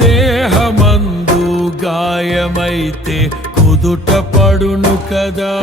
దేహమందు గాయమైతే కుదుట పడును కదా,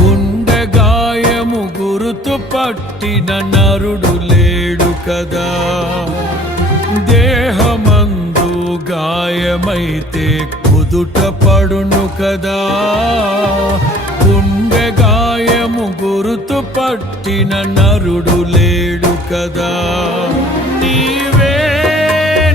గుండె గాయము గురుతు పట్టిన నరుడు లేడు కదా. దేహమందు గాయమైతే కుదుట పడును కదా, గుండె గాయము గురుతు పట్టిన నరుడు లేడు కదా. నీవే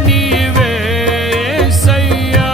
నీవే యేసయ్యా,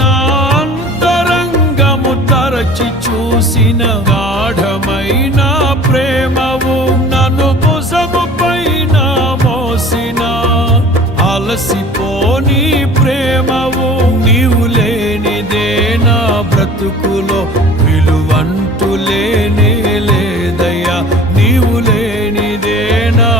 నా అంతరంగము తరచి చూసిన